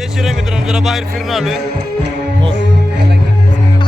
जय श्रीराम मित्रांनो, जरा बाहेर फिरून आलोय. हो,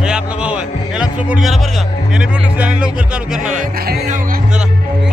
हे आपला भाऊ आहे, याला सपोर्ट करा बरं का. याने युट्यूब चॅनल लवकर चालू करणार आहे. चला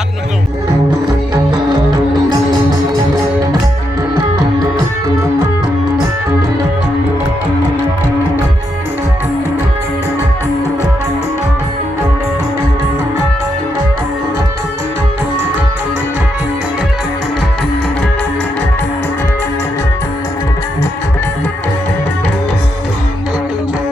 आत मध्ये जाऊ.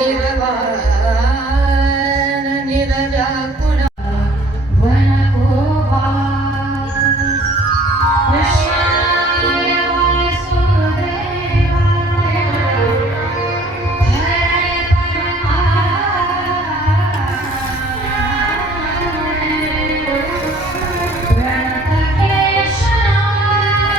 निर्वाण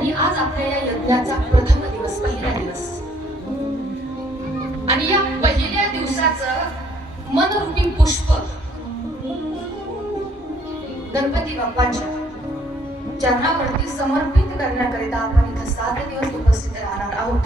आणि आज आपल्या या यज्ञाचा प्रथम दिवस, पहिला दिवस. आणि या पहिल्या दिवसाचं मनरूपी पुष्प गणपती बाप्पांच्या चरणावरती समर्पित करण्याकरिता आपण इथं 7 दिवस उपस्थित राहणार आहोत.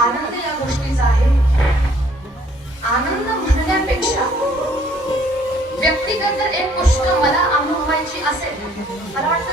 आनंद या गोष्टीचा आहे. आनंद म्हणण्यापेक्षा व्यक्तिगत जर एक गोष्ट मला अनुभवायची असेल, मला वाटतं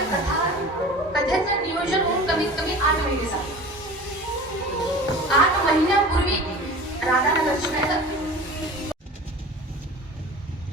कथेचं नियोजन होऊन कमीत कमी 8 महिने झाले. 8 महिन्यापूर्वी राधानगरची नाही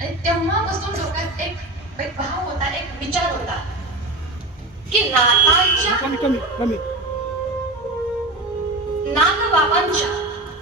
आणि तेव्हापासून डोक्यात एक भाव होता, एक विचार होता की नागबाबांच्या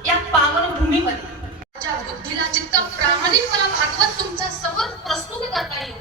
या पावन भूमीमध्ये माझ्या बुद्धीला जितका प्रामाणिकपणा भागवत तुमच्या समोर प्रस्तुत करता येईल,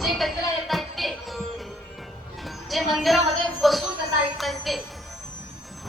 जे कथेला येत आहेत ते, जे मंदिरामध्ये बसून कथा ऐकतायत ते,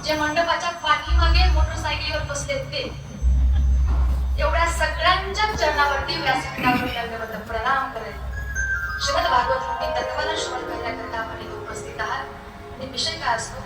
जे मंडपाच्या पाठीमागे मोटरसायकलीवर बसलेत ते, एवढ्या सगळ्यांच्या चरणावरती व्यासपीठावर प्रणाम करेल. श्रीमद भागवत तत्वाला श्रवण करण्याकरता आपण इथे उपस्थित आहात. आणि विषय काय असतो,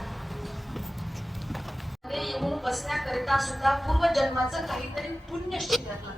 येऊन बसण्याकरिता सुद्धा पूर्वजन्माचं काहीतरी पुण्य शिल्लक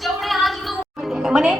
जेवढे आज म्हणे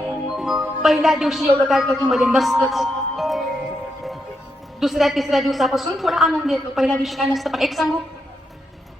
पहिल्या दिवशी एवढं काय कथेमध्ये नसतंच. दुसऱ्या तिसऱ्या दिवसापासून थोडा आनंद येतो. पहिल्या दिवशी काय नसतं. पण एक सांगू,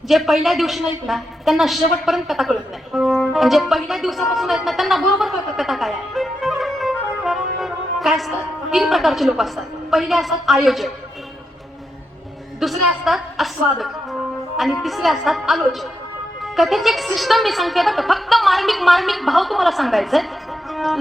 जे पहिल्या दिवशी नाहीत ना त्यांना शेवटपर्यंत कथा कळत नाही, आणि जे पहिल्या दिवसापासून आहेत ना त्यांना बरोबर कळतं कथा काय आहे. काय असतात, 3 प्रकारचे लोक असतात. पहिले असतात आयोजक, दुसरे असतात आस्वादक आणि तिसरे असतात आलोचक. कथेची एक सिस्टम मी सांगते बघा, फक्त मार्मिक भाव तुम्हाला सांगायचंय,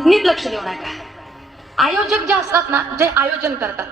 नीट लक्ष देऊ नका. आयोजक जे असतात ना, जे आयोजन करतात,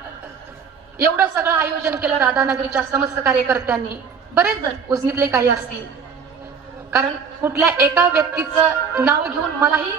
एवढं सगळं आयोजन केलं राधानगरीच्या समस्त कार्यकर्त्यांनी. बरेच जण उजनीतले काही असतील, कारण कुठल्या एका व्यक्तीचं नाव घेऊन मलाही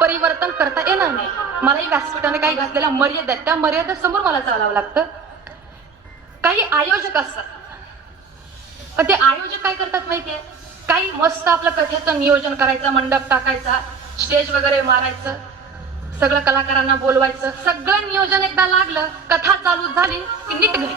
परिवर्तन करता येणार नाही. मलाही व्यासपीठाने काही घातलेल्या मर्यादा आहेत, त्या मर्यादेसमोर मला चालावं लागतं. काही आयोजक असतात, पण ते आयोजक काय करतात माहितीये, काही मस्त आपलं कथेचं नियोजन करायचं, मंडप टाकायचा, स्टेज वगैरे मारायचं, सगळं कलाकारांना बोलवायचं, सगळं नियोजन एकदा लागलं, कथा चालू झाली की नीट घरी.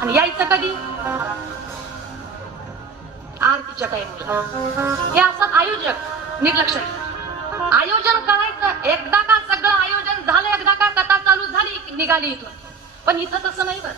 आणि यायचं कधी, आरतीच्या टाइमला. हे असतात आयोजक. नीट लक्ष द्या. आयोजन करायचं, एकदा का सगळं आयोजन झालं, एकदा का कथा चालू झाली की निघाली इथून. पण इथं तसं नाही. बरं,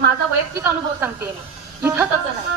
माझा वैयक्तिक अनुभव सांगते मी, इथं तसं नाही.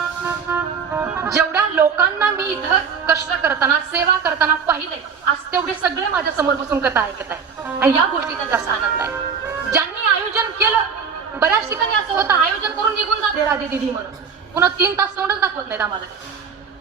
जेवढ्या लोकांना मी इथं कष्ट करताना, सेवा करताना पाहिले, आज तेवढे सगळे माझ्या समोर बसून कथा ऐकत आहे. आणि या गोष्टीचा जास्त आनंद आहे. ज्यांनी आयोजन केलं, बऱ्याच ठिकाणी असं होतं, आयोजन करून निघून जाते राधे दिदी म्हणून, पुन्हा 3 तास तोंडच दाखवत नाहीत आम्हाला.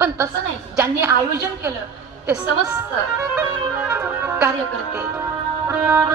पण तसं नाही. ज्यांनी आयोजन केलं ते समस्त कार्यकर्ते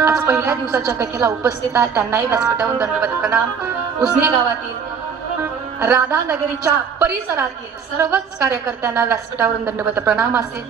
आज पहिल्या दिवसाच्या कथेला उपस्थित आहेत. त्यांनाही व्यासपीठावरून दंडवत प्रणाम. उजनी गावातील, राधानगरीच्या परिसरातील सर्वच कार्यकर्त्यांना व्यासपीठावरून दंडवत प्रणाम असेल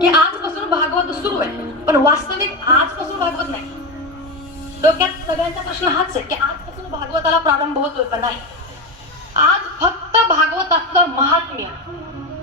की आजपासून भागवत सुरू आहे. पण वास्तविक आजपासून भागवत नाही. डोक्यात सगळ्यांचा प्रश्न हाच आहे की आजपासून भागवताला प्रारंभ होतोय का नाही. आज फक्त भागवताचं महात्म्य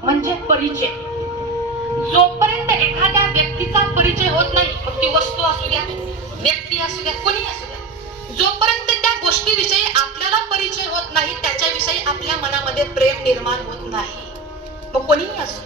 म्हणजे परिचय. जोपर्यंत एखाद्या व्यक्तीचा परिचय होत नाही, मग ती वस्तू असू द्या, व्यक्ती असू द्या, कोणी असू द्या, जोपर्यंत त्या गोष्टीविषयी आपल्याला परिचय होत नाही, त्याच्याविषयी आपल्या मनामध्ये प्रेम निर्माण होत नाही. मग कोणीही असो,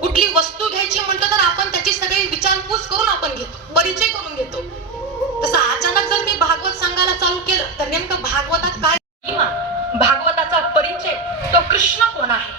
कुठली वस्तू घ्यायची म्हणतो तर आपण त्याची सगळी विचारपूस करून आपण घेतो, परिचय करून घेतो. तसं अचानक जर मी भागवत सांगायला चालू केलं तर नेमकं भागवतात काय, भागवताचा परिचय, तो कृष्ण कोण आहे,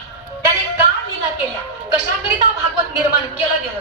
त्याने का लीला केल्या, कशाकरिता भागवत निर्माण केलं गेलं.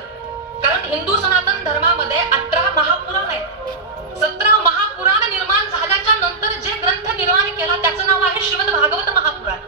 कारण हिंदू सनातन धर्मामध्ये 18 महापुराण आहेत. 17 महापुराण निर्माण झाल्याच्या नंतर जे ग्रंथ निर्माण केला त्याचं नाव आहे श्रीमद भागवत महापुराण.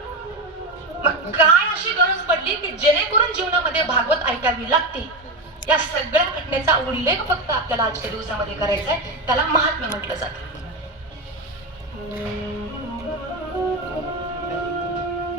मग काय अशी गरज पडली की जेणेकरून जीवनामध्ये भागवत ऐकावी लागते. या सगळ्या घटनेचा उल्लेख फक्त आपल्याला आजच्या दिवसामध्ये करायचा आहे. त्याला महात्म्य म्हटलं जातं.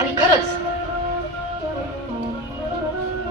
आणि खरंच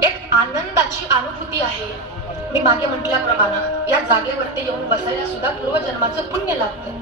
एक आनंदाची अनुभूती आहे. मी मागे म्हटल्याप्रमाणे या जागेवरती येऊन बसायला सुद्धा पूर्वजन्माचं पुण्य लागतं.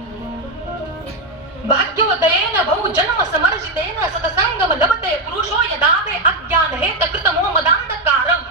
भाग्योदयेन बहुजन्म समर्जितेन सतसंगम लभते पुरुषो यदा ते अज्ञान हे तकृत मोहमदांधकारम.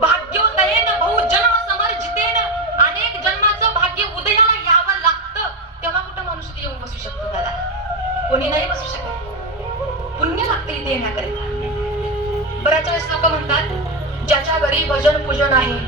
भाग्योदयेन बहुजन्म समर्जितेन, अनेक जन्माचं भाग्य उदयाला यावं लागतं, तेव्हा कुठं मनुष्य येऊन बसू शकतो दादा? कोणी नाही बसू शकत. पुण्य लागते इथे येण्याकरिता. बऱ्याच वेळेस लोक म्हणतात ज्याच्या घरी भजन पूजन आहे,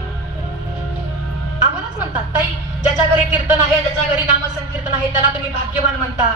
आम्हालाच म्हणतात ताई ज्याच्या घरी कीर्तन आहे, ज्याच्या घरी नामसंकीर्तन आहे त्याला तुम्ही भाग्यवान म्हणता.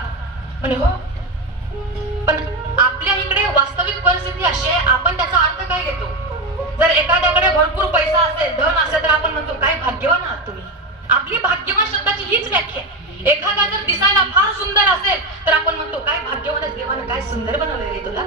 म्हणे हो, पण आपल्या इकडे वास्तविक परिस्थिती अशी आहे, आपण त्याचा अर्थ काय घेतो? जर एखाद्याकडे भरपूर पैसा असेल, धन असेल, तर आपण म्हणतो काय भाग्यवान आहात तुम्ही. आपली भाग्यवान शब्दाची हीच व्याख्या. एखादा जर दिसायला फार सुंदर असेल तर आपण म्हणतो काय भाग्यवान, देवाने काय सुंदर बनवलं रे तुला.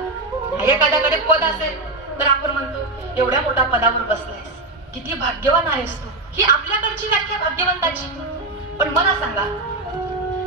एखाद्याकडे पद असेल तर आपण म्हणतो एवढ्या मोठ्या पदावर बसलायस, किती भाग्यवान आहेस तू. ही आपल्याकडची व्याख्या भाग्यवंताची. पण मला सांगा,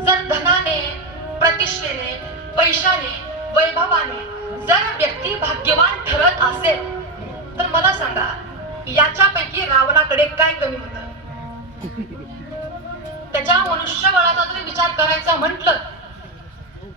जर धनाने, प्रतिष्ठेने, पैशाने, वैभवाने जर व्यक्ती भाग्यवान ठरत असेल, तर मला सांगा याच्यापैकी रावणाकडे काय कमी होतं? त्याच्या मनुष्यबळाचा जरी विचार करायचा म्हटलं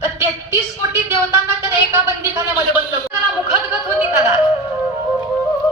तर 33 कोटी देवतांना त्याने एका बंदीखान्यामध्ये बंद. त्याला मुखदगत होती त्याला.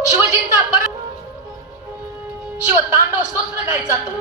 शिवजींचा शिव तांडव स्तोत्र गायचा तो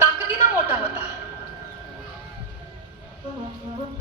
ताकदीनं मोठा होता.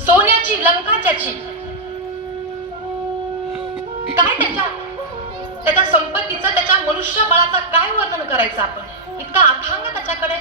सोन्याची लंका ज्याची, काय त्याच्या संपत्तीचं, त्याच्या मनुष्यबळाचा काय वर्णन करायचं आपण? इतका अथांग त्याच्याकडे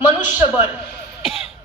मनुष्यबळ,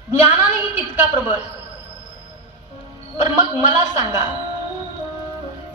ज्ञानानेही तितका प्रबळ. पण मग मला सांगा,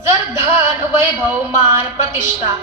जर धन, वैभव, मान, प्रतिष्ठा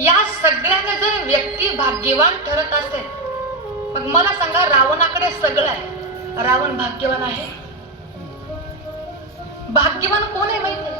या सगळ्याने जर व्यक्ती भाग्यवान ठरत असेल, मग मला सांगा रावणाकडे सगळं आहे, रावण भाग्यवान आहे? भाग्यवान कोण आहे माहिती?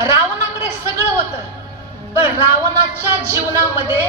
रावणाकडे सगळं होतं, पण रावणाच्या जीवनामध्ये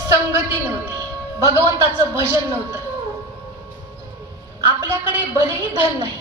संगती नव्हती, भगवंताचं भजन नव्हतं. आपल्याकडे भलेही धन नाही,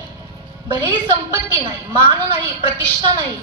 भलेही संपत्ती नाही, मान नाही, प्रतिष्ठा नाही,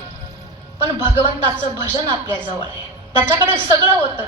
पण भगवंताचं भजन आपल्या जवळ आहे. त्याच्याकडे सगळं होतं,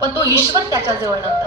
पण तो ईश्वर त्याच्या जवळ नव्हता.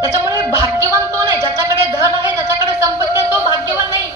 त्याच्यामुळे भाग्यवान तो नाही ज्याच्याकडे धन आहे, ज्याच्याकडे संपत्ती आहे, तो भाग्यवान नाही.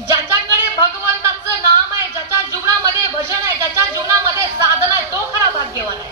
ज्याच्याकडे भगवंताचं नाम आहे, ज्याच्या जीवनामध्ये भजन आहे, ज्याच्या जीवनामध्ये साधन आहे, तो खरा भाग्यवान आहे.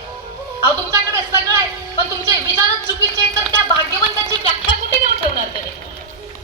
अहो, तुमच्याकडे सगळं आहे पण तुमचे विचारच चुकीचे आहेत, तर त्या भाग्यवंताची व्याख्या कुठे घेऊन ठेवणार तरी?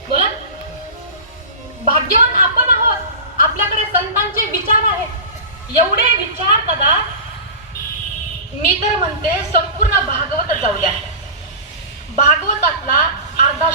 बोला. भाग्यवान आपण आहोत, आपल्याकडे संतांचे विचार आहेत. एवढे विचार कदा मी तर म्हणते संपूर्ण भागवत जाऊ द्या. भागवतातला अर्धा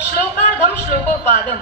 श्लोकार्धम श्लोकोपादम,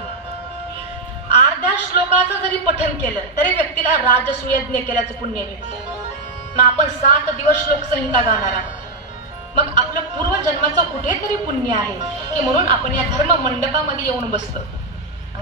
अर्ध्या श्लोकाचं जरी पठन केलं तरी व्यक्तीला राजसूयज्ञ केल्याचं पुण्य मिळतं. मग आपण 7 दिवस श्लोकसंहिता गाणार आहोत. मग आपलं पूर्वजन्माचं कुठेतरी पुण्य आहे की म्हणून आपण या धर्म मंडपामध्ये येऊन बसतो.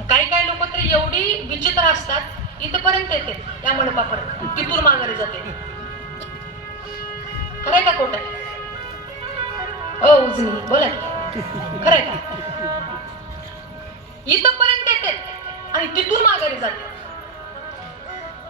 काही लोक तरी एवढी विचित्र असतात, इथपर्यंत येते या मंडपापर्यंत, तिथून माघारी जाते. खरंय का खोटं? ओ उजनी बोला, खरंय का? इथपर्यंत येते आणि तिथून माघारी जाते.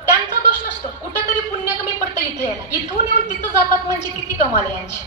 त्यांचा दोष नसतो, कुठेतरी पुण्य कमी पडतं इथे यायला. इथून येऊन तिथं जातात म्हणजे किती कमाल आहे यांची.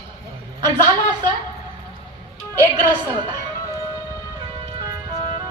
आणि झालं असं, एक ग्रहस्थ होता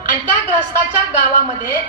आणि त्या ग्रहस्थाच्या गावामध्ये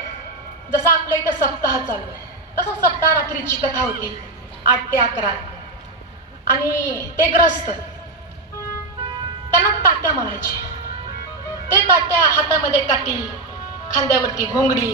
जसं आपल्या इथं सप्ताह चालू आहे तसं सप्ताह रात्रीची कथा होती 8 ते 11. आणि ते ग्रहस्थ त्यांना तात्या म्हणायचे. ते तात्या हातामध्ये काठी, खांद्यावरती घोंगडी,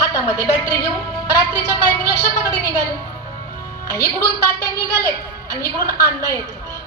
हातामध्ये बॅटरी घेऊन रात्रीच्या टायमिंगला शेताकडे निघाले. आणि इकडून तात्या निघाले आणि इकडून अण्णा येत होते.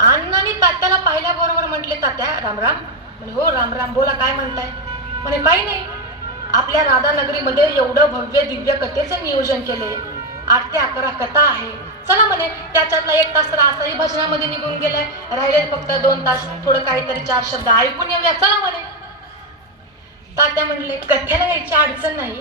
अण्णांनी तात्याला पाहिल्याबरोबर म्हटले, तात्या राम राम. म्हणे हो राम राम, बोला काय म्हणताय? म्हणे काही नाही, आपल्या राधानगरीमध्ये एवढं भव्य दिव्य कथेचं नियोजन केले, 8 ते 11 कथा आहे. चला म्हणे, त्याच्यातला 1 तास तर असाही भजनामध्ये निघून गेलाय, राहिले फक्त 2 तास, थोडं काहीतरी 4 शब्द ऐकून येऊया, चला म्हणे. तात्या म्हणले कथेला यायची अडचण नाही,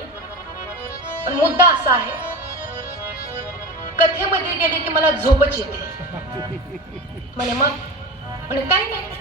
पण मुद्दा असा आहे, कथेमध्ये गेले की मला झोपच येते. म्हणे मग? म्हणे काही नाही,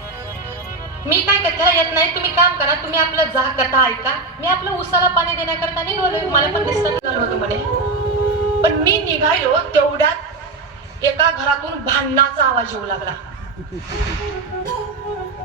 मी काय कथेला येत नाही, तुम्ही काम करा, तुम्ही आपलं जा कथा ऐका, मी आपलं उसाला पाणी देण्याकरता निघालोय, मला पण डिस्टर्ब झालं होतं म्हणे. पण मी निघालो तेवढ्यात एका घरातून भांडणाचा आवाज येऊ लागला.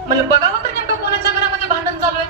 म्हणलं बघावं तर नेमकं कोणाच्या घरामध्ये भांडण चालू आहे.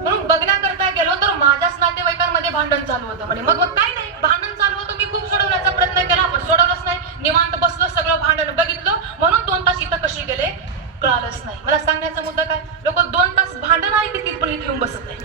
म्हणून बघण्याकरता गेलो तर माझ्याच नातेवाईकांमध्ये भांडण चालू होतं. म्हणे मग काय नाही, भांडण चालू होतं, मी खूप सोडवण्याचा प्रयत्न केला पण सोडवलंच नाही. निवांत बसलो, सगळं भांडण बघितलं, म्हणून 2 तास इथं कशी गेले कळालंच नाही. मला सांगण्याचा मुद्दा काय, लोक 2 तास भांडण ऐकतील पण इथे येऊन बसत नाही.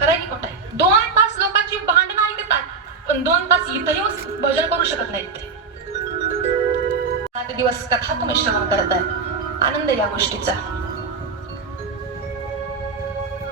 खरंय की खोटं आहे? 2 तास लोकांची भांडणं ऐकतात पण 2 तास इथं येऊन भजन करू शकत नाहीत ते. 7 दिवस कथा तुम्ही श्रवण करताय, आनंद या गोष्टीचा.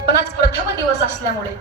पण आज प्रथम दिवस असल्यामुळे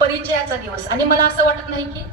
परिचयाचा दिवस, आणि मला असं वाटत नाही की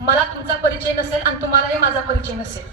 मला तुमचा परिचय नसेल आणि तुम्हालाही माझा परिचय नसेल.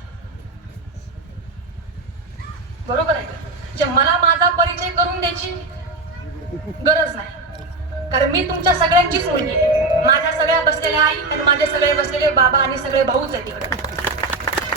बरोबर आहे का? जे मला माझा परिचय करून द्यायची गरज नाही, कारण मी तुमच्या सगळ्यांचीच मुलगी आहे. माझ्या सगळ्या बसलेल्या आई आणि माझे सगळे बसलेले बाबा आणि सगळे भाऊच आहेत तिकडे.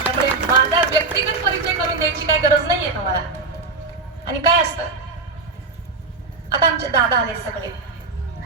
त्यामुळे माझा व्यक्तिगत परिचय करून द्यायची काही गरज नाहीये तुम्हाला. आणि काय असतं, आता आमचे दादा आले सगळे,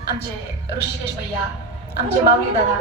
आमचे ऋषिकेश भैया, आमचे माऊली दादा,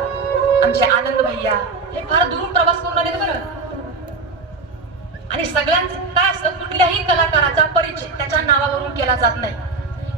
आमचे आनंद भैया, हे फार दुरून प्रवास करून आले बरं. आणि सगळ्यांचं काय असतं, कुठल्याही कलाकाराचा परिचय त्याच्या नावावरून केला जात नाही.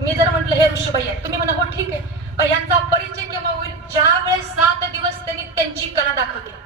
मी जर म्हटलं हे ऋषी भैया, तुम्ही म्हणा हो ठीक आहे, पण यांचा परिचय केव्हा होईल, ज्या वेळेस 7 दिवस त्यांनी त्यांची कला दाखवते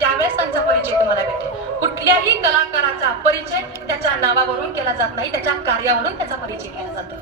त्यावेळेस त्यांचा परिचय तुम्हाला भेटेल. कुठल्याही कलाकाराचा परिचय त्याच्या नावावरून केला जात नाही, त्याच्या कार्यावरून त्याचा परिचय केला जातो.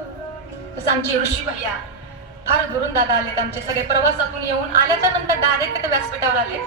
तसं आमचे ऋषी भैया फार दुरून दादा आलेत, आमचे सगळे प्रवासातून येऊन आल्याच्या नंतर डायरेक्ट ते व्यासपीठावर आले.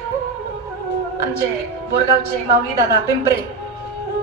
आमचे बोरगावचे माऊली दादा पिंपरे,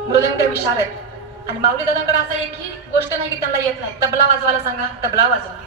मृदंग विशारद, आणि माऊली दादांकडे असा एकही गोष्ट नाही की त्यांना येत नाही. तबला वाजवायला सांगा तबला वाजवते,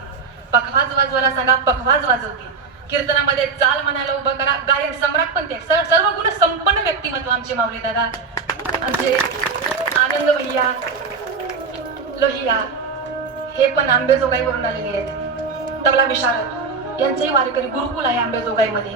पखवाज वाजवायला सांगा पखवाज वाजवते, कीर्तनामध्ये चाल म्हणायला उभं करा, गायन सम्राट पण ते. सर्व गुण संपन्न व्यक्तिमत्व आमचे माऊली दादा. आमचे आनंद भैया लोहिया हे पण आंबेजोगाईवरून आलेले आहेत. तबला विशारद यांचंही वारकरी गुरुकुल आहे आंबेजोगाईमध्ये.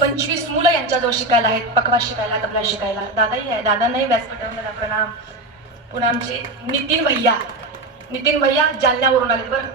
25 मुलं यांच्याजवळ शिकायला आहेत, पखवाज शिकायला, तबला शिकायला. दादाही आहे, दादांनाही व्यासपीठावर प्रणाम. पुन्हा आमचे नितीन भैया जालन्यावरून आले बरं.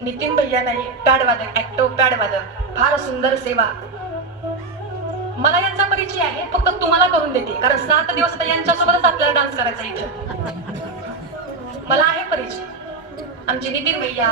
नितीन भैया नाही, पॅडवादक, ऍक्टो पॅडवादक, फार सुंदर सेवा. मला यांचा परिचय आहे, फक्त तुम्हाला करून देते, कारण 7 दिवस आता यांच्यासोबतच आपल्याला डान्स करायचा इथं. मला आहे परिचय. आमचे नितीन भैया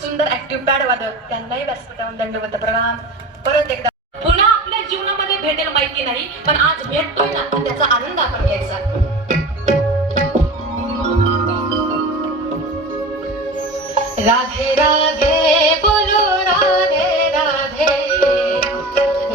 सुंदर ऍक्टिव्ह पॅडवादक, त्यांनाही व्यासपीठावर दंडवत प्रणाम. परत एकदा पुन्हा आपल्या जीवनामध्ये भेटेल माहिती नाही, पण आज भेटतोय ना त्याचा आनंद आपण घ्यायचा. राधे राधे बोलो राधे राधे,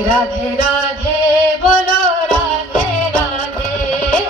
राधे राधे बोलो राधे राधे,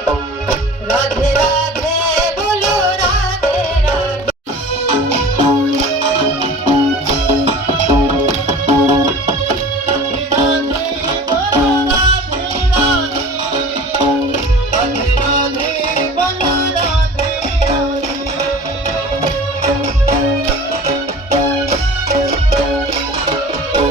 राधे राधे बोलो राधे राधे.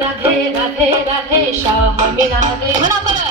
राधे राधे राधे श्याम मिलादे. म्हणा बरं.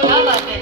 क्या बात आहे.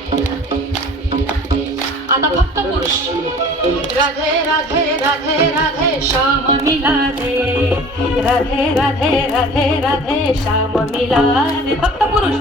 आता फक्त पुरुष. राधे राधे राधे राधे श्याम मिलादे. राधे राधे राधे राधे श्याम मिलादे. फक्त पुरुष.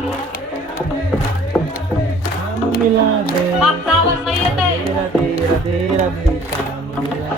आपका आवाज नहीं येत आहे.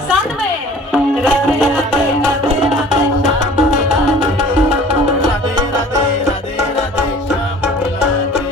साथ में राधे राधे राधे राधे श्याम मिलादे. राधे राधे राधे राधे श्याम मिलादे.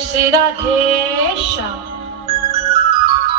श्री राधे श्याम.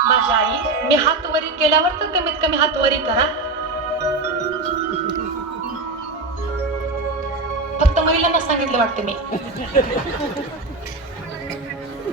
माझी आई, मी हात वरी केल्यावर तर कमीत कमी हात वरी करा. फक्त महिलांना सांगितलं वाटते मी.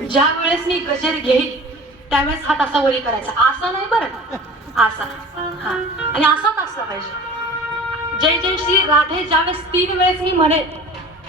ज्या वेळेस मी गजर घेईल त्यावेळेस हात असा वरी करायचा. असा नाही बरं, असा. हा, आणि असाच असला पाहिजे. जय जय श्री राधे ज्यावेळेस 3 वेळेस मी म्हणेन,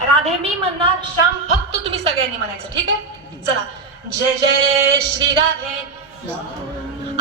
राधे मी म्हणणार, श्याम फक्त तुम्ही सगळ्यांनी म्हणायचं. ठीक आहे, चला. जय जय श्री राधे.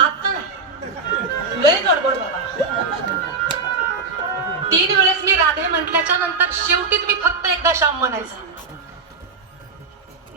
आता नाही, लय गडबड बाबा. 3 वेळेस मी राधे म्हटल्याच्या नंतर शेवटी तुम्ही फक्त एकदा श्याम म्हणायचं.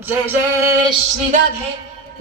जय जय श्री राधे.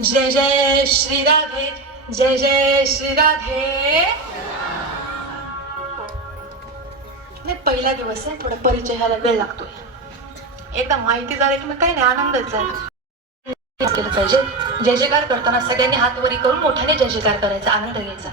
जय जय श्री राधे. जय जय श्री राधे. नाही, पहिला दिवस आहे, थोडा परिचय ह्याला वेळ लागतोय. एकदा माहिती झाली की मग काही नाही, आनंदच आहे. केलं पाहिजे. जय जयकार करताना सगळ्यांनी हात वरी करून मोठ्याने जय जयकार करायचा, आनंद घ्यायचा.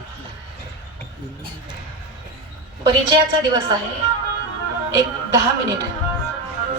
परिचयाचा दिवस आहे. एक 10 मिनिट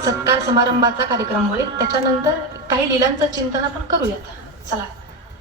सत्कार समारंभाचा कार्यक्रम होईल. त्याच्यानंतर काही लिलांचं चिंतन आपण करूयात. चला,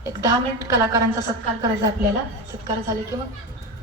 एक 10 मिनिट कलाकारांचा सत्कार करायचा आपल्याला. सत्कार झाले की मग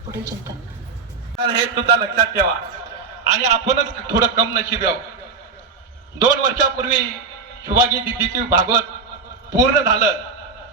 पुढील चिंतन. हे सुद्धा लक्षात ठेवा. आणि आपणच थोडं कम नशीब आहोत. 2 वर्षापूर्वी शुभागी दिदीची भागवत पूर्ण झालं,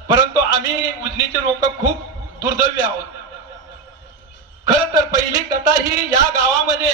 परंतु आम्ही उजनीचे लोक खूप दुर्दैवी आहोत. खर तर पहिली कथा ही या गावामध्ये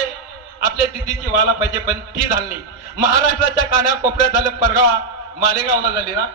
आपल्या दिदीची व्हायला पाहिजे, पण ती झाली. महाराष्ट्राच्या कानाकोपऱ्यात झालं. परगाव मालेगावला झाली ना,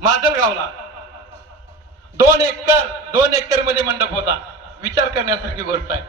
माजलगावला 2 एकर मध्ये मंडप होता. विचार करण्यासारखी गोष्ट आहे.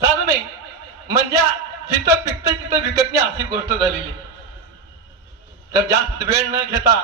साधं नाही, म्हणजे जिथं पिकतं तिथं विकत नाही अशी गोष्ट झालेली. तर जास्त वेळ न घेता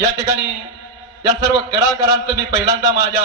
या ठिकाणी या सर्व कलाकारांचं मी पहिल्यांदा माझ्या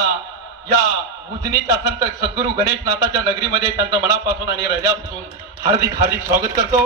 या उजनीच्या संत सद्गुरू गणेशनाथाच्या नगरीमध्ये त्यांचं मनापासून आणि हृदयापासून हार्दिक हार्दिक स्वागत करतो.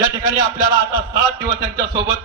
या ठिकाणी आपल्याला आता 7 दिवस यांच्या सोबत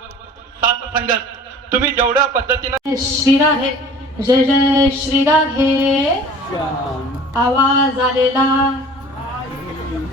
साथ संगत तुम्ही जेवढ्या पद्धतीने. श्री राधे. जय जय श्री राधे. आवाज आलेला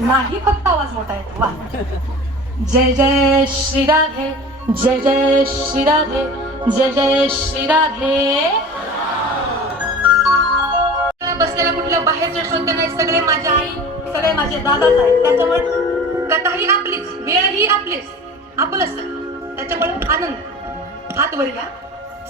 नाही, फक्त आवाज मोठा आहे. वा. जय जय श्री राधे. जय जय श्री राधे. जय जय श्री राधे. बसलेल्या कुठल्या बाहेरच्या श्रोते नाही, सगळे माझ्या आई, सगळे माझे दादाच आहेत. त्याच्यामुळे कथाही आपलीच, वेळही आपलीच, आपलंच. त्याच्यामुळे आनंद. हात वर घ्या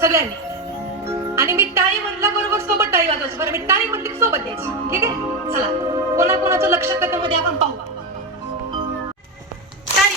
सगळ्यांनी. आणि मी टाळी म्हटल्याबरोबर सोबत टाळी वाजवायची. बरं, मी टाळी म्हटली की सोबत द्यायची. ठीक आहे, चला. कोणाकोणाचं लक्ष कथेमध्ये आपण पाहू. टाळी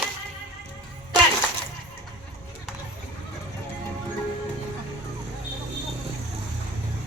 टाळी.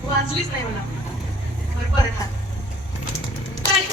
वाजलीच नाही मला. बरं, परत हात. टाळी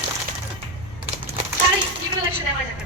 टाळी. इकडे लक्ष द्या माझ्याकडे.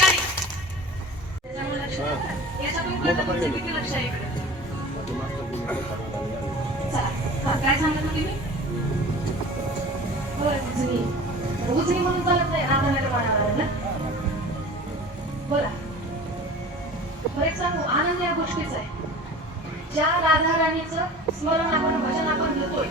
टाळी. त्याच्यामुळे लक्ष द्या. याच्यातून कळतं तुमचं किती लक्ष आहे इकडे. काय सांगत होती मी? उजनी म्हणून चालत नाही, राधानगर म्हणाला ना. बोला. बरेच सांगू, आनंद या गोष्टीचा आहे. ज्या राधा राणीचं स्मरण आपण, भजन आपण घेतोय.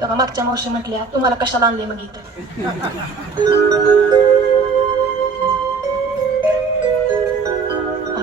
तेव्हा मागच्या मावशी म्हटल्या, तुम्हाला कशाला आणले मग इथं?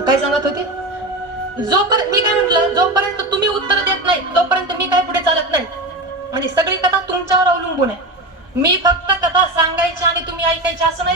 काय सांगत होते? जोपर्यंत मी काय म्हटलं, जोपर्यंत तुम्ही उत्तर देत नाही तोपर्यंत मी काय पुढे चालत नाही. म्हणजे सगळी कथा तुमच्यावर अवलंबून आहे.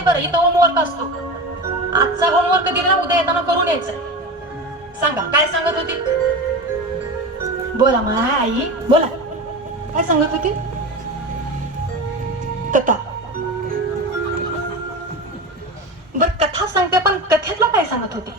नाही बरं, इथं होमवर्क असतो. आजचा होमवर्क दिला, उद्या येताना करून यायचं. सांगा काय सांगत होती? बोला माय आई, बोला काय सांगत होती? कथा. बर कथा सांगते, पण कथेतला काय सांगत होती?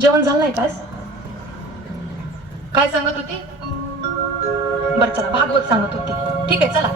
जेवण झालं नाही काय सांगत होती? बर चला भागवत सांगत होती. ठीक आहे चला,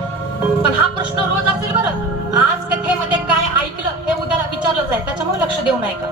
पण हा प्रश्न रोज असेल बरं. आज कथेमध्ये काय ऐकलं हे उद्याला विचारलं जाईल, त्याच्यामुळे लक्ष देऊ नये का.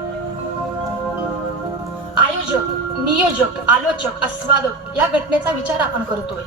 आयोजक, नियोजक, आलोचक, आस्वादक या घटनेचा विचार आपण करतोय.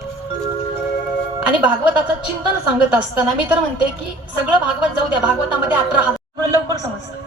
आणि भागवताचं चिंतन सांगत असताना मी तर म्हणते की सगळं भागवत जाऊ द्या, भागवतामध्ये 18,000 लवकर समजतं.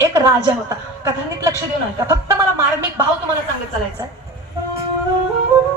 एक राजा होता, कथांनीत लक्ष देऊ नका, फक्त मला मार्मिक भाव तुम्हाला सांगत चालायचा.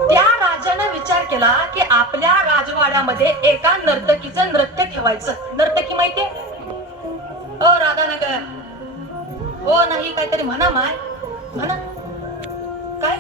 त्या राजाने विचार केला की आपल्या राजवाड्यामध्ये एका नर्तकीचं नृत्य ठेवायचं. नर्तकी माहितीये? ओ राधानगर, हो नाही काहीतरी म्हणा माय, म्हणा काय?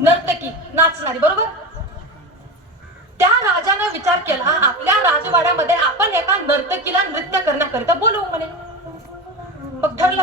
नर्तकी, नाचणारी, बरोबर. त्या राजाने विचार केला आपल्या राजवाड्यामध्ये आपण एका नर्तकीला नृत्य करण्याकरिता बोलवू म्हणे. मग ठरलं.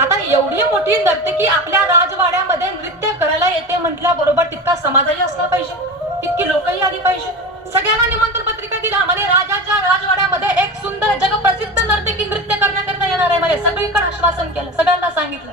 आता एवढी मोठी नर्तकी आपल्या राजवाड्यामध्ये नृत्य करायला येते म्हटल्याबरोबर तितका समाजही असला पाहिजे, तितकी लोकही आली पाहिजे. सगळ्यांना निमंत्रण पत्रिका दिला म्हणे राजाच्या राजवाड्यामध्ये एक सुंदर जगप्रसिद्ध नर्तकी नृत्य करण्याकरिता येणार आहे म्हणे. सगळीकडे आश्वासन केलं, सगळ्यांना सांगितलं.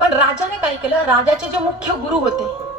पण राजाने काय केलं? राजाचे जे मुख्य गुरु होते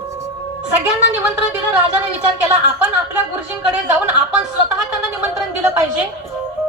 सगळ्यांना निमंत्रण दिलं. राजाने विचार केला आपण आपल्या गुरुजींकडे जाऊन आपण स्वतः त्यांना निमंत्रण दिलं पाहिजे.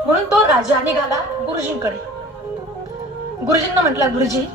म्हणून तो राजा निघाला गुरुजींकडे. गुरुजींना म्हटला, गुरुजी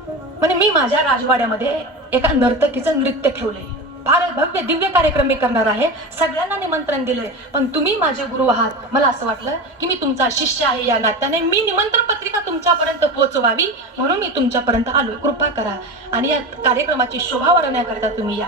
म्हणे मी माझ्या राजवाड्यामध्ये एका नर्तकीचं नृत्य ठेवलंय, फार भव्य दिव्य कार्यक्रम मी करणार आहे, सगळ्यांना निमंत्रण दिलंय, पण तुम्ही माझे गुरु आहात, मला असं वाटलं की मी तुमचा शिष्य आहे या नात्याने मी निमंत्रण पत्रिका तुमच्यापर्यंत पोहोचवावी, म्हणून मी तुमच्यापर्यंत आलोय, कृपा करा आणि या कार्यक्रमाची शोभा वाढवण्याकरिता तुम्ही या.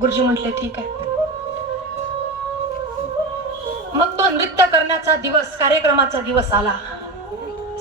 गुरुजी म्हटले ठीक आहे. मग तो नृत्य करण्याचा दिवस, कार्यक्रमाचा दिवस आला.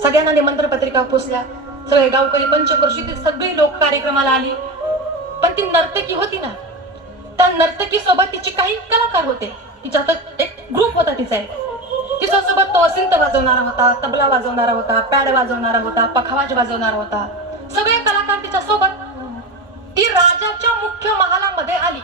सगळ्यांना निमंत्रण पत्रिका पोचल्या, सगळे गावकरी, पंचक्रोशीतील सगळी लोक कार्यक्रमाला आली. पण ती नर्तकी होती ना, त्या नर्तकी सोबत तिचे काही कलाकार होते. तिचा एक ग्रुप होता तिचा. तिच्या सोबत तो सिंत वाजवणारा होता, तबला वाजवणारा होता, पॅड वाजवणारा होता, पखवाज वाजवणारा होता, सगळे कलाकार तिच्या सोबत. ती राजाच्या मुख्य महालामध्ये आली.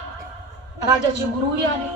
राजाचे गुरुही आले.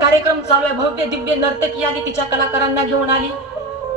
कार्यक्रम चालू आहे, भव्य दिव्य नर्तकी आली, तिच्या कलाकारांना घेऊन आली.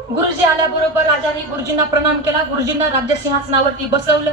गुरुजी आल्याबरोबर राजाने गुरुजींना प्रणाम केला. गुरुजींना राज्यसिंहासनावरती बसवलं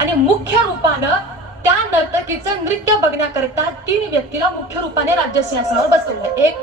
आणि मुख्य रूपानं त्या नर्तकीचं नृत्य बघण्याकरिता 3 व्यक्तीला मुख्य रूपाने राज्यसिंहासनावर बसवलं. एक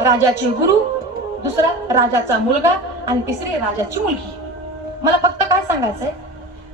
राजाचे गुरु, दुसरा राजाचा मुलगा आणि तिसरी राजाची मुलगी. मला फक्त काय सांगायचंय,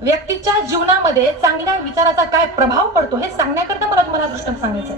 व्यक्तीच्या जीवनामध्ये चांगल्या विचाराचा काय प्रभाव पडतो हे सांगण्याकरिता मला तुम्हाला दृष्टांत सांगायचंय.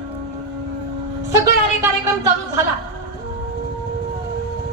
सगळे आले, कार्यक्रम चालू झाला.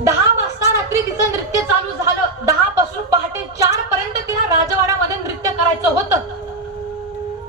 10 वाजता रात्री तिचं नृत्य चालू झालं. 10 पासून पहाटे 4 पर्यंत तिला राजवाड्यामध्ये नृत्य करायचं होतं.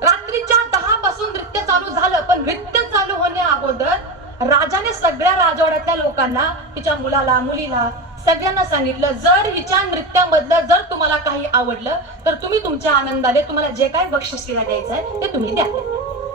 रात्रीच्या 10 पासून नृत्य चालू झालं, पण नृत्य चालू होण्या अगोदर राजाने सगळ्या राजवाड्यातल्या लोकांना, तिच्या मुलाला, मुलीला, सगळ्यांना सांगितलं जर हिच्या नृत्यामधलं जर तुम्हाला काही आवडलं तर तुम्ही तुमच्या आनंदाने तुम्हाला जे काही बक्षीस तिला द्यायचंय ते तुम्ही द्या.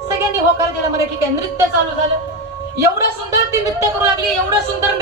सगळ्यांनी होकार दिला. म्हणे ठीक आहे. नृत्य चालू झालं. एवढं सुंदर ती नृत्य करू लागली, एवढं सुंदर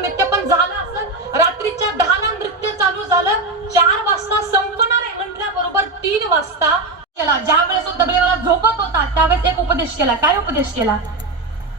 नृत्य, पण झालं असं रात्रीच्या 10ला नृत्य चालू झालं. 4 वाजता संपणार आहे म्हटल्याबरोबर 3 वाजता केला. ज्या वेळेस तो दबलेवाला झोपत होता त्यावेळेस एक उपदेश केला. काय उपदेश केला?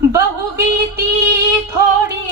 बहुबीती थोडी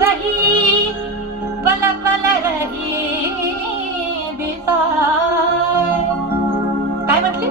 रही, पल पल रही बिताय. काय म्हटली?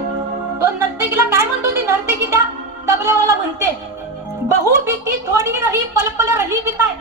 तो नर्तकीला काय म्हणतो? ती नर्तकी त्या तबल्यावाला म्हणते बहुबीती थोडी रही, पल पल रही बिताय.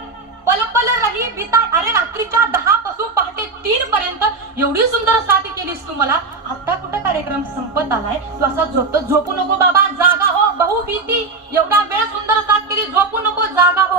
पल पल रही बिताय. अरे रात्रीच्या 10 पासून पहाटे 3 पर्यंत एवढी सुंदर साथ केलीस तू मला, आता कुठं कार्यक्रम संपत आलाय, तू असा झोपू नको बाबा, जागा हो. बहुबीती, एवढा वेळ सुंदर साथ केली, झोपू नको, जागा हो.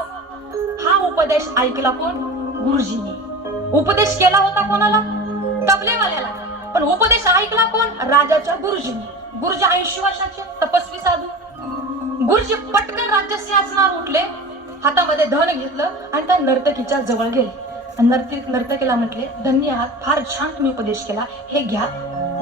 हा उपदेश ऐकला कोण? गुरुजींनी. उपदेश केला होता कोणाला? तबलेवाल्याला. पण उपदेश ऐकला कोण? राजाच्या गुरुजींनी. गुरुजी 80 वर्षाचे तपस्वी साधू. गुरुजी पटकन राज्यसिंहासनावर उठले, हातामध्ये धन घेतलं आणि त्या नर्तकीच्या जवळ गेले. नर्तकीला म्हटले धन्य आहात, फार छान तुम्ही उपदेश केला, हे घ्या,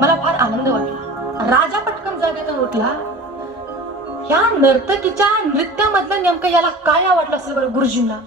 मला फार आनंद वाटला. राजा पटकन जागेतून उठला. ह्या नर्तकीच्या नृत्यामधलं नेमकं याला काय आवडलं असेल बरं गुरुजींना,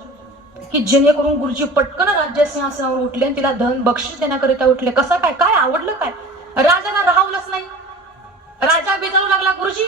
की जेणेकरून गुरुजी पटकन राज्यसिंहासनावर उठले आणि तिला धन बक्षीस देण्याकरिता उठले. कसं काय, काय आवडलं काय? राजाला राहवलंच नाही. राजा विचारू लागला, गुरुजी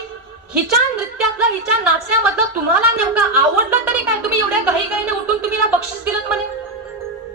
हिच्या नृत्यातलं हिच्या नाचण्यामधलं तुम्हाला नेमकं आवडलं तरी काय, तुम्ही एवढ्या घाईघाईने उठून तुम्ही ना बक्षीस दिलं म्हणे.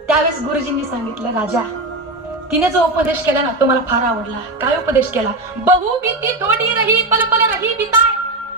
त्यावेळेस गुरुजींनी सांगितलं, राजा तिने जो उपदेश केला ना तो मला फार आवडला. काय उपदेश केला? बहुबीती थोडी रही पल पल रही बिताय.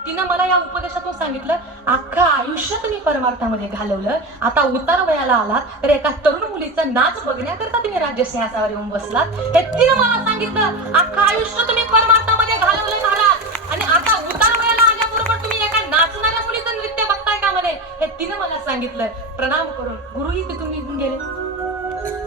तिनं मला या उपदेशातून सांगितलं, अख्खं आयुष्य तुम्ही परमार्थामध्ये घालवलं, आता उतार वयाला आलात तर एका तरुण मुलीचं नाच बघण्याकरता तुम्ही राज्यसिंहासनावर येऊन बसलात. हे तिनं मला सांगितलं, अख्खं आयुष्य तुम्ही परमार्थामध्ये घालवलं महाराज, आणि आता उतार वयाला आल्याबरोबर तुम्ही एका नाचणाऱ्या मुलीचं नृत्य बघताय का म्हणे. हे तिनं मला सांगितलं. प्रणाम करून गुरुही तिथून निघून गेले.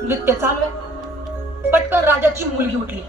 नृत्य चालू आहे. पटकन राजाची मुलगी उठली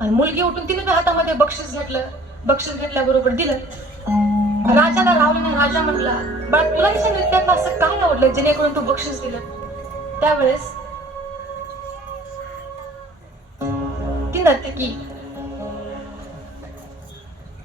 आणि मुलगी उठून तिने हातामध्ये बक्षीस घेतलं. बक्षीस घेतल्याबरोबर दिलं. राजाला रावलं नाही. राजा म्हटला, बाळा तुला हिच्या नृत्यात असं काय आवडलं जेणेकरून तू बक्षीस दिलं. त्यावेळेस ती नर्तकी,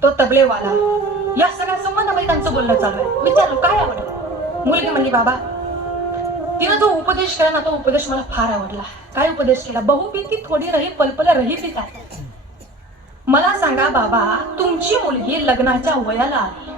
तो तबलेवाला, या सगळ्या संबंधामध्ये त्यांचं बोलणं चालू आहे. विचारलं काय आवडलं. मुलगी म्हणली, बाबा तिनं जो उपदेश केला ना तो उपदेश मला फार आवडला. काय उपदेश केला? बहुपीती थोडी रही पलपल रही पिताय. मला सांगा बाबा, तुमची मुलगी लग्नाच्या वयाला आली,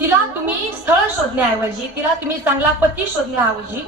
तिला तुम्ही स्थळ शोधण्याऐवजी, तिला तुम्ही चांगला पती शोधण्याऐवजी,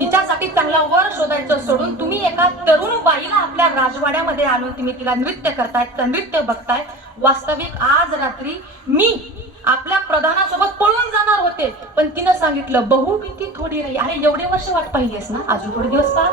तिच्यासाठी चांगला वर शोधायचं सोडून तुम्ही एका तरुण बाईला आपल्या राजवाड्यामध्ये आणून तुम्ही तिला नृत्य करताय, नृत्य बघताय. वास्तविक आज रात्री मी आपल्या प्रधानासोबत पळून जाणार होते, पण तिनं सांगितलं बहुभीती थोडी राही. अरे एवढे वर्ष वाट पाहिलीस ना, अजून थोडे दिवस पहा.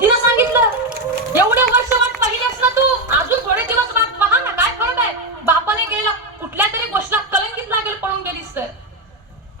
तिनं सांगितलं, एवढे वर्ष वाट पाहिलीस ना तू, अजून थोडे दिवस वाट पहा ना. काय फरक आहे, बापाने गेला कुठल्या तरी गोष्टीला कलंकित लागेल पळून गेलीस तर.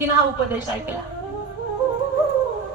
तिनं हा उपदेश ऐकला.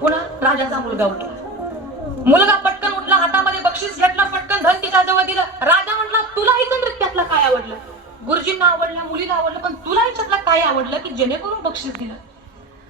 पुन्हा राजाचा मुलगा उठला. मुलगा पटकन उठला, हातामध्ये बक्षीस घेतलं, पटकन धन तिच्या जवळ दिलं. राजा म्हटला, तुला हिचं नृत्यातलं काय आवडलं? गुरुजींना आवडलं, मुलीला आवडलं, पण तुला हिच्यातलं काय आवडलं की जेणेकरून बक्षीस दिलं?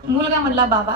मुलगा म्हणला, बाबा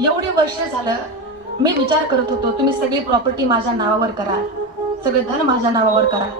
एवढे वर्ष झालं मी विचार करत होतो तुम्ही सगळी प्रॉपर्टी माझ्या नावावर कराल, सगळे धन माझ्या नावावर कराल.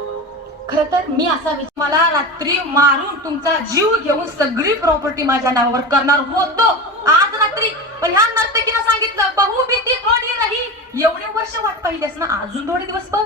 खर तर मी असा मला रात्री मारून तुमचा जीव घेऊन सगळी प्रॉपर्टी माझ्या नावावर करणार होतो आज रात्री, पण ह्या नर्तकीनं सांगितलं बहुभीती थोडी रही. एवढे वर्ष वाट पाहिलीस ना, अजून थोडे दिवस बघ.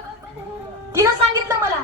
तिनं सांगितलं मला.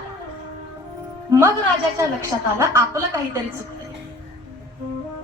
मग राजाच्या लक्षात आलं आपलं काहीतरी चुकतंय,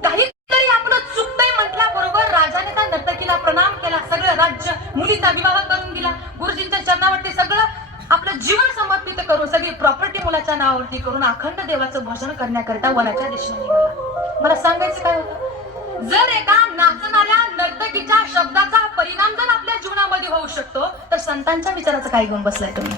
काहीतरी आपलं चुकतंय. म्हटल्याबरोबर राजाने त्या नर्तकीला प्रणाम केला, सगळं राज्य मुलीचा विवाह करून दिला, गुरुजींच्या चरणावरती सगळं आपलं जीवन समर्पित करून, सगळी प्रॉपर्टी मुलाच्या नावावरती करून अखंड देवाचं भजन करण्याकरिता वनाच्या दिशेने निघाला. मला सांगायचं काय होतं, जर एका नाचणाऱ्या नर्तकीच्या शब्दाचा परिणाम जर आपल्या जीवनामध्ये होऊ शकतो, तर संतांच्या विचाराचं काय घेऊन बसलाय तुम्ही?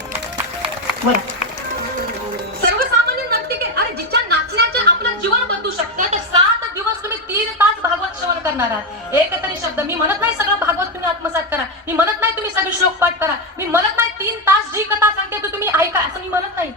बोला. सर्वसामान्य नर्तकी, अरे जिच्या नाचण्याचे आपलं जीवन बदलू शकतं, तर 7 दिवस तुम्ही 3 तास भागवत श्रवण करणार आहात. एक तरी शब्द, मी म्हणत नाही सगळं भागवत तुम्ही आत्मसात करा, मी म्हणत नाही तुम्ही सगळे श्लोक पाठ करा, मी म्हणत नाही 3 तास जी कथा सांगते तो तुम्ही ऐका, असं मी म्हणत नाही.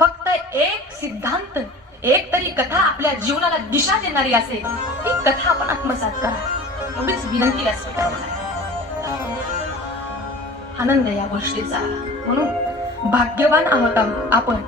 फक्त एक सिद्धांत, एक तरी कथा आपल्या जीवनाला दिशा देणारी असेल, ती कथा आपण आत्मसात करा, एवढीच विनंती असते. आनंद या गोष्टीचा, म्हणून भाग्यवान आहोत आपण,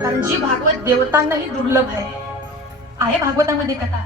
कारण जी भागवत देवतांनाही दुर्लभ आहे भागवतामध्ये कथा.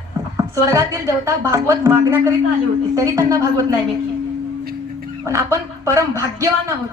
स्वर्गातील देवता भागवत मागण्याकरिता आले होते, तरी त्यांना भागवत नाही भेटली. पण आपण परम भाग्यवान आहोत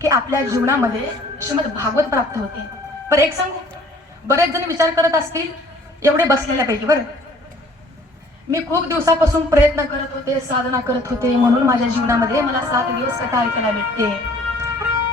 की आपल्या जीवनामध्ये श्रीमद भागवत प्राप्त होते. पण एक सांगू, बरेच जण विचार करत असतील एवढे बसलेल्यापैकी, बरं मी खूप दिवसापासून प्रयत्न करत होते, साधना करत होते, म्हणून माझ्या जीवनामध्ये मला 7 दिवस कथा ऐकायला भेटते.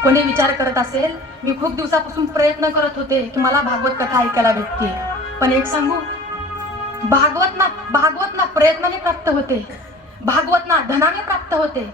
कोणी विचार करत असेल, मी खूप दिवसापासून प्रयत्न करत होते की मला भागवत कथा ऐकायला भेटते. पण एक सांगू, भागवत ना प्रयत्नाने प्राप्त होते, भागवत ना धनाने प्राप्त होते,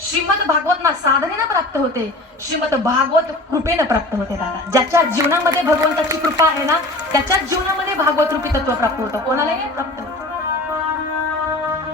श्रीमद भागवत ना साधनेने प्राप्त होते, श्रीमद भागवत कृपेने प्राप्त होते. दादा, ज्याच्या जीवनामध्ये भगवंताची कृपा आहे ना, त्याच्याच जीवनामध्ये भागवत रूपी तत्व प्राप्त होतं, कोणालाही प्राप्त होतं.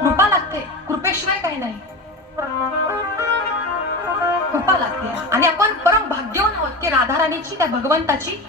कृपा लागते, कृपेशिवाय काही नाही, कृपा लागते. आणि आपण परम भाग्यवान आहोत की राधाराणीची, त्या भगवंताची,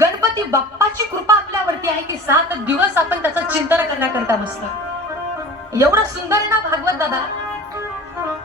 गणपती बाप्पाची कृपा आपल्यावरती आहे की 7 दिवस आपण त्याचं चिंतन करण्याकरिता बसलो. एवढं सुंदर आहे ना भागवत दादा.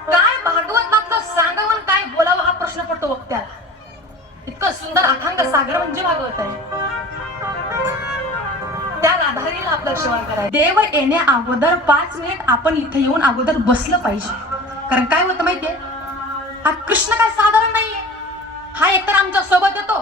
काय भागवतातलं सांगावं काय बोलावं हा प्रश्न पडतो वक्त्याला. इतकं सुंदर अथांग सागर म्हणजे भागवत आहे. त्या राधारीला आपलं श्रवण करायचं. देव येण्या अगोदर 5 मिनिट आपण इथे येऊन अगोदर बसलं पाहिजे. कारण काय होतं माहितीये, हा कृष्ण काय साधारण नाहीये. हा एकतर आमच्या सोबत येतो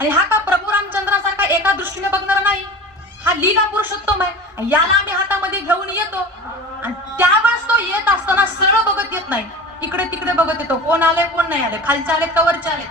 आणि हा का प्रभू रामचंद्रासारखा एका दृष्टीने बघणार नाही. हा लीला पुरुषोत्तम आहे. याला आम्ही हातामध्ये घेऊन येतो आणि त्यावेळेस तो येत असताना सरळ बघत येत नाही, इकडे तिकडे बघत येतो. कोण आले कोण नाही आले, खालचे आले का वरचे आले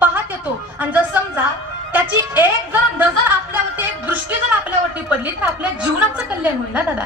पाहत येतो. आणि जर समजा त्याची एक जर नजर आपल्यावरती, एक दृष्टी जर आपल्यावरती पडली तर आपल्या जीवनाचं कल्याण होईल ना दादा.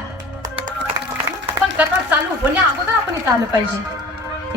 पण कथा चालू होण्या अगोदर आपण इथं आलं पाहिजे.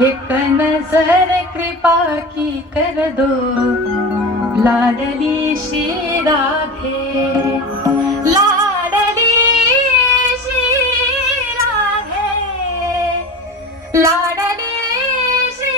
एक नजर कृपा की कर दो लाडली श्री राधे, लाडली श्री राधे, लाडली श्री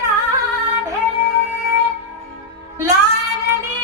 राधे, लाडली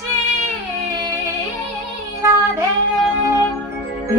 श्री राधे.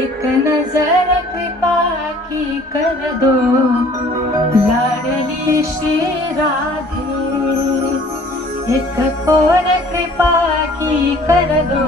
एक नजर कृपा की कर दो लाडली श्री राधे, एक कोर कृपा की कर दो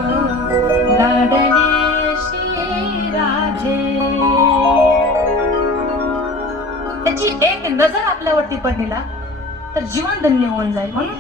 लाडली श्री राधे. त्याची एक नजर आपल्यावरती पडलेला तर जीवन धन्य होऊन जाईल. म्हणून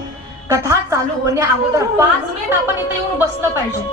कथा चालू होण्या अगोदर 5 मिनिट आपण इथे येऊन बसलं पाहिजे.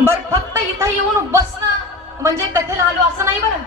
बर फक्त इथं येऊन बसणं म्हणजे कथेला आलो असं नाही बरं.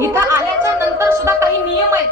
इथं आल्याच्या नंतर सुद्धा काही नियम आहेत.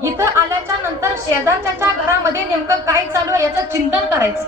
इथं आल्याच्या नंतर शेजारच्या घरामध्ये नेमकं काय चालू आहे याचं चिंतन करायचं.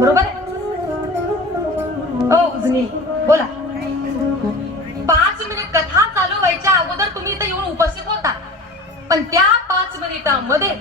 बरोबर आहे? ओ उजनी बोला. 5 मिनिट कथा चालू व्हायच्या अगोदर तुम्ही इथं येऊन उपस्थित होता. पण त्या 5 मिनिटांमध्ये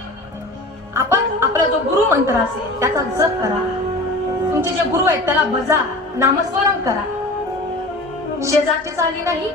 आपण आपला जो गुरु मंत्र असेल त्याचा जप करा. तुमचे जे गुरु आहेत त्याला भजा, नामस्मरण करा. शेजारची चाली नाही,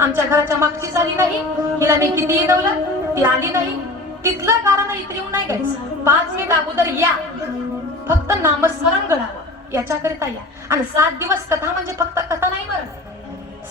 आमच्या घराच्या मागची चाली नाही, हिला मी किती येदवलं ती आली नाही, तिथलं कारण इथे येऊन नाही घ्यायचं. 5 मिनिट अगोदर या, फक्त नामस्मरण घडावं याच्याकरिता या. आणि 7 दिवस कथा म्हणजे फक्त कथा नाही बरं,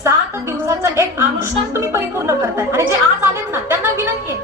7 दिवसाचं एक अनुष्ठान तुम्ही परिपूर्ण करताय. आणि जे आज आलेत ना त्यांना विनंती आहे,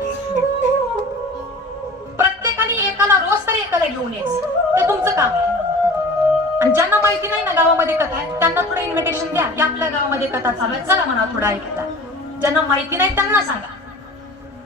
प्रत्येकाने एकाला रोज तरी एकाला घेऊन यायचं. ते तुमचं काम आहे. आणि ज्यांना माहिती नाही ना गावामध्ये कथा आहे त्यांना थोडं इन्व्हिटेशन द्या की आपल्या गावामध्ये कथा चालू आहे, चला म्हणा थोडा ऐकायला. ज्यांना माहिती नाही त्यांना सांगा.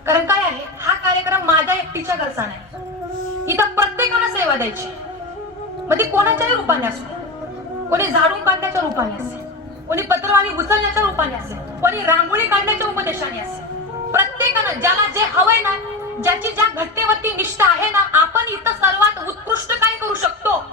कारण काय आहे, हा कार्यक्रम माझ्या एकटीच्या घरचा नाही. इथं प्रत्येकाला सेवा द्यायची. मग ती कोणाच्याही रूपाने असो, कोणी झाडून काढण्याच्या रूपाने असेल, कोणी पत्रवाणी उचलण्याच्या रूपाने असेल, कोणी रांगोळी काढण्याच्या उपदेशाने असेल. प्रत्येकानं ज्याला जे हवंय ना, ज्याची ज्या घटनेवरती निष्ठा आहे ना, आपण इथं सर्वात उत्कृष्ट काय करू शकतो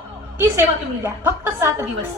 ती सेवा तुम्ही द्या. फक्त 7 दिवस.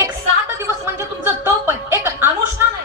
एक 7 दिवस म्हणजे तुमचं तप आहे, एक अनुष्ठान आहे.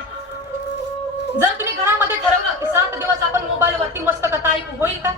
जर तुम्ही घरामध्ये ठरवलं की 7 दिवस आपण मोबाईल वरती मस्त कथा ऐकू, होईल का?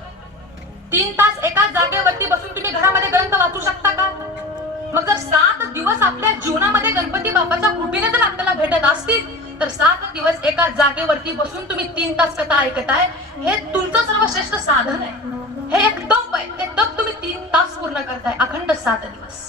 3 तास एका जागेवरती बसून तुम्ही घरामध्ये ग्रंथ वाचू शकता का? मग जर 7 दिवस आपल्या जीवनामध्ये गणपती बाप्पाच्या कृपेने जर आपल्याला भेटत असतील तर 7 दिवस एका जागेवरती बसून तुम्ही 3 तास कथा ऐकताय, हे तुमचं सर्वश्रेष्ठ साधन आहे. हे एक तप आहे. ते तप तुम्ही 3 तास पूर्ण करताय, अखंड 7 दिवस.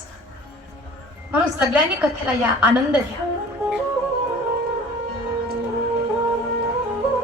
म्हणून सगळ्यांनी कथेला या, आनंद घ्या.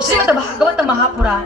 श्रीमद भागवत महापुराण,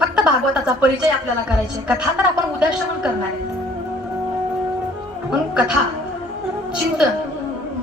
फक्त भागवताचा परिचय आपल्याला करायचे. कथा तर आपण उद्या श्रवण करणार आहे. म्हणून कथा, चिंतन,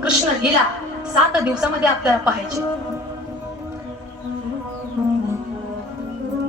कृष्ण लीला 7 दिवसामध्ये आपल्याला पाहायचे.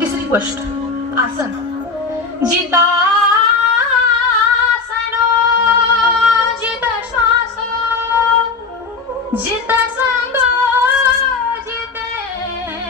तिसरी गोष्ट, आसन. जिता जित संग जितेंद्रिय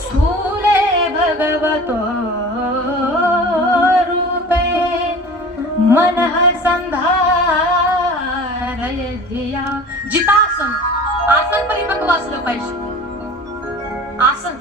स्थूले भगवतो रूपे मनः संधारय धिया. जितासन, आसन परिपक्व असलं पाहिजे. आसन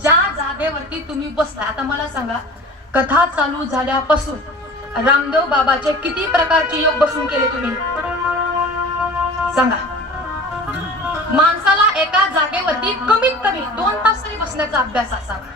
ज्या जागेवरती तुम्ही बसला. आता मला सांगा, कथा चालू झाल्यापासून रामदेव बाबाचे किती प्रकारचे योग बसून केले तुम्ही सांगा. माणसाला एका जागेवरती कमीत कमी 2 तास तरी बसण्याचा अभ्यास असावा.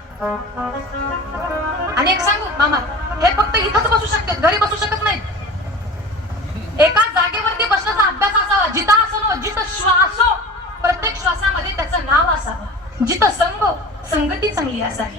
आणि एक सांगू मामा, हे फक्त इथंच बसू शकतात, घरी बसू शकत नाहीत. एका जागेवरती बसण्याचा अभ्यास असावा. जिथं असो, जिथं श्वासो, प्रत्येक श्वासामध्ये त्याचं नाव असावं. जिथं संग संगती चांगली असावी,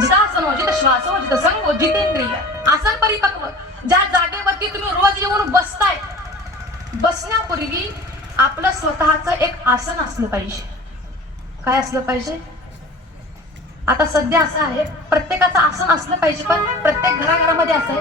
जिथं आसन हो, जिथं श्वास हो, जिथं संग हो, जितेंद्रिय आसन परिपक्व. ज्या जागेवरती तुम्ही रोज येऊन बसताय, बसण्यापूर्वी आपलं स्वतःचं एक आसन असलं पाहिजे. काय असलं पाहिजे? आता सध्या असं आहे, प्रत्येकाचं आसन असलं पाहिजे, पण प्रत्येक घराघरामध्ये असं आहे,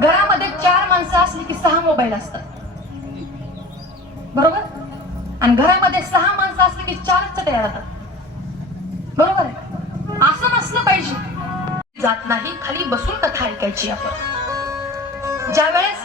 घरामध्ये 4 माणसं असली की 6 मोबाईल असतात, बरोबर? आणि घरामध्ये 6 माणसं असली की 4 चटया राहतात, बरोबर आहे? आसन असलं पाहिजे. जात नाही, खाली बसून कथा ऐकायची आपण. ज्यावेळेस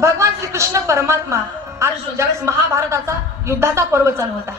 भगवान श्रीकृष्ण परमात्मा अर्जुन, ज्यावेळेस महाभारताचा युद्धाचा पर्व चालू होता,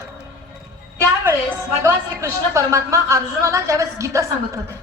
त्यावेळेस भगवान श्रीकृष्ण परमात्मा अर्जुनाला ज्यावेळेस गीता सांगत होते,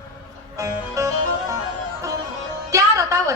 त्या रथावर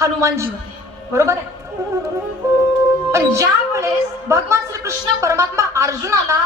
हनुमानजी होते, बरोबर आहे? पण ज्या वेळेस भगवान श्रीकृष्ण परमात्मा अर्जुनाला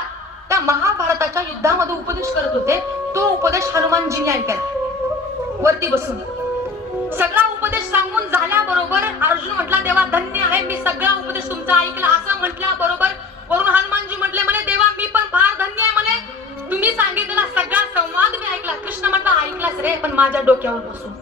त्या महाभारताच्या युद्धामध्ये उपदेश करत होते, तो उपदेश हनुमानजींनी ऐकला वरती बसून. सगळा उपदेश सांगून झाल्याबरोबर अर्जुन म्हटला, देवा धन्य आहे, मी सगळा उपदेश तुमचा ऐकला. असं म्हटल्याबरोबर वरून हनुमानजी म्हटले, म्हणे देवा मी पण फार धन्य आहे, म्हणे तुम्ही सांगितलेला सगळा संवाद मी ऐकला. कृष्ण म्हटला, ऐकलास रे, पण माझ्या डोक्यावर बसून,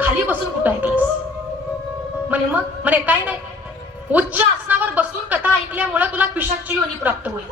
खाली बसून कुठं ऐकलास? म्हणे मग? म्हणे काय नाही, उच्च आसनावर बसून कथा ऐकल्यामुळे तुला पिशाची योनी प्राप्त होईल.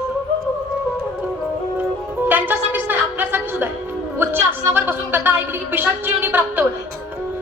त्यांच्यासाठीच नाही, आपल्यासाठी सुद्धा आहे. उच्च आसनावर बसून कथा ऐकली की पिशाची योनी प्राप्त होते.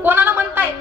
कोणाला म्हणताय?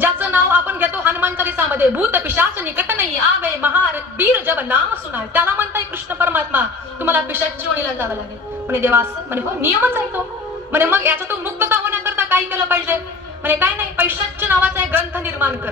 ज्याचं नाव आपण घेतो हनुमान चालीसामध्ये, भूत पिशाच निकट नाही आवे, महार वीर जब नाम सुनावे, त्याला म्हणताय कृष्ण परमात्मा तुम्हाला पिशाची योनीला जावं लागेल. म्हणे देवा असं? म्हणे हो, नियमच आहे तो. म्हणे मग याच्यातून मुक्तता होण्याकरता काय केलं पाहिजे? म्हणे काय नाही, पैशाच्य नावाचा एक ग्रंथ निर्माण कर,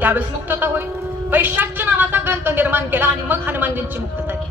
त्यावेळेस मुक्तता होईल. पैशाच्य नावाचा ग्रंथ निर्माण केला आणि मग हनुमानजींची मुक्तता केली.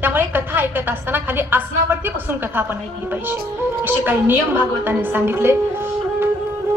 त्यामुळे कथा ऐकत असताना खाली आसनावरती बसून कथा आपण ऐकली पाहिजे. असे काही नियम भागवताने सांगितले,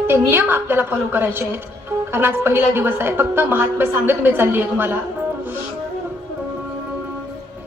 ते नियम आपल्याला फॉलो करायचे आहेत. कारण आज पहिला दिवस आहे, फक्त महात्म्य सांगत मी चालली आहे तुम्हाला.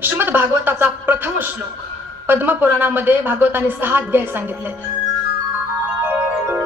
श्रीमद भागवताचा प्रथम श्लोक, पद्मपुराणामध्ये भागवताने 6 अध्याय सांगितले,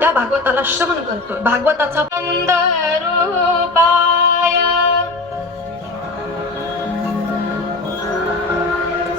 त्या भागवताला श्रवण करतो. भागवताचा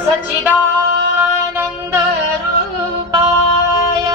सच्चिदानंद रूपाय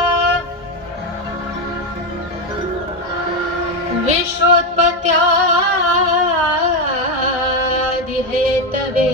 विश्वोत्पत्त्यादि हेतवे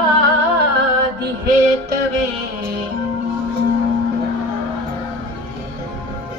विश्वोत्पत्त्यादि हेतवे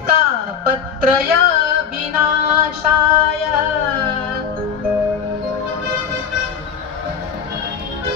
तापत्रय विनाशाय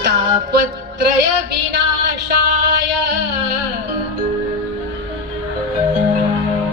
तापत्रय विनाशाय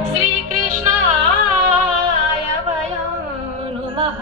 श्रीकृष्णाय वयं नमः.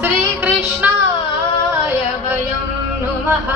श्रीकृष्णाय वयं नमः.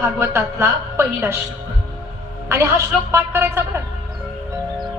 भागवतातला पहिला श्लोक आणि हा श्लोक पाठ करायचा बरं.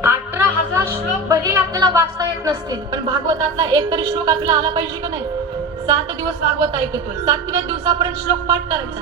18,000 श्लोक भले आपल्याला वाचता येत नसतील, पण भागवतातला एक तरी श्लोक आपल्याला आला पाहिजे का नाही? 7 दिवस भागवत ऐकतोय, 7व्या दिवसापर्यंत श्लोक पाठ करायचा.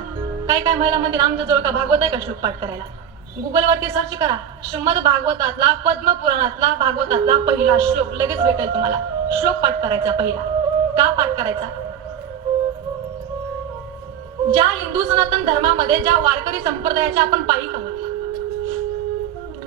काय काय महिला मंदिर आमच्या जवळ का भागवत आहे का श्लोक पाठ करायला? गुगल वरती सर्च करा, श्रीमद भागवतातला पद्मपुराणातला भागवतातला पहिला श्लोक लगेच भेटेल तुम्हाला. श्लोक पाठ करायचा पहिला. का पाठ करायचा? ज्या हिंदू सनातन धर्मामध्ये ज्या वारकरी संप्रदायाच्या आपण पायी आहोत,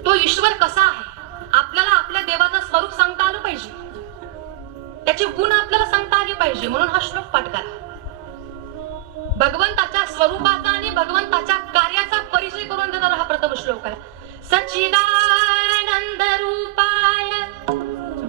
तो ईश्वर कसा आहे आपल्याला आपल्या देवाचं स्वरूप सांगता आलं पाहिजे, त्याचे गुण आपल्याला सांगता आले पाहिजे, म्हणून हा श्लोक पाठ करा. भगवंताच्या स्वरूपाचा आणि भगवंताच्या कार्याचा परिचय करून देणारा हा प्रथम श्लोक आहे. सच्चिदानंद रूपाय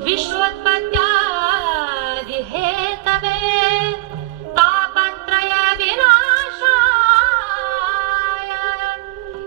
विश्वोत्पत्त्यादि हेतवे तापत्रय विनाशाय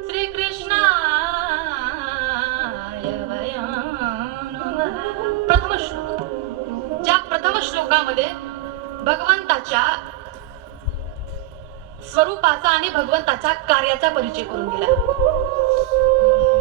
श्रीकृष्णाय वयं नमः. प्रथम श्लोक. ज्या प्रथम श्लोकामध्ये भगवंताच्या स्वरूपाचा आणि भगवंताच्या कार्याचा परिचय करून दिला.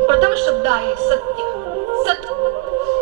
प्रथम शब्द आहे सत्य. सत्य.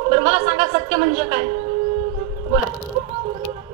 बरं मला सांगा, सत्य म्हणजे काय? बोला.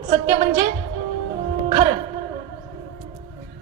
सत्य म्हणजे खरं.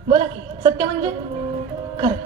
बोला की सत्य म्हणजे खरं.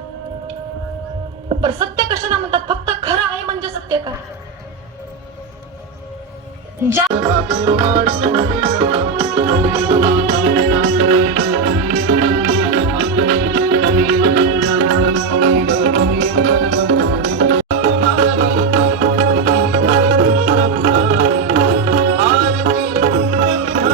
पण सत्य कशाला म्हणतात? फक्त खरं आहे म्हणजे सत्य का?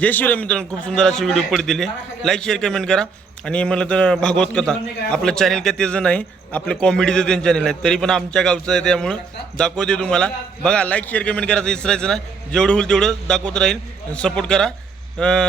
जय शिवराय मित्रांनो, खूप सुंदर असे व्हिडिओ पडतील. लाईक शेअर कमेंट करा. आणि मला तर भागवत कथा आपलं चॅनल काय त्याचं नाही, आपलं कॉमेडीचं त्यांचं चॅनल आहे, तरी पण आमच्या गावचं आहे त्यामुळं दाखवते तुम्हाला. बघा, लाईक शेअर कमेंट करायचं विसरायचं नाही. जेवढं होईल तेवढं दाखवत राहील. सपोर्ट करा.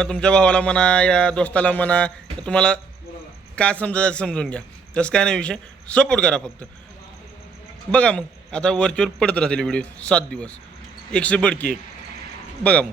तुमच्या भावाला म्हणा या दोस्ताला म्हणा, तुम्हाला काय समजायचं समजून घ्या. तसं काय नाही विषय, सपोर्ट करा फक्त. बघा मग आता वरचीवर पडत राहतील व्हिडिओ 7 दिवस 100 बडकी 1. बघा मग.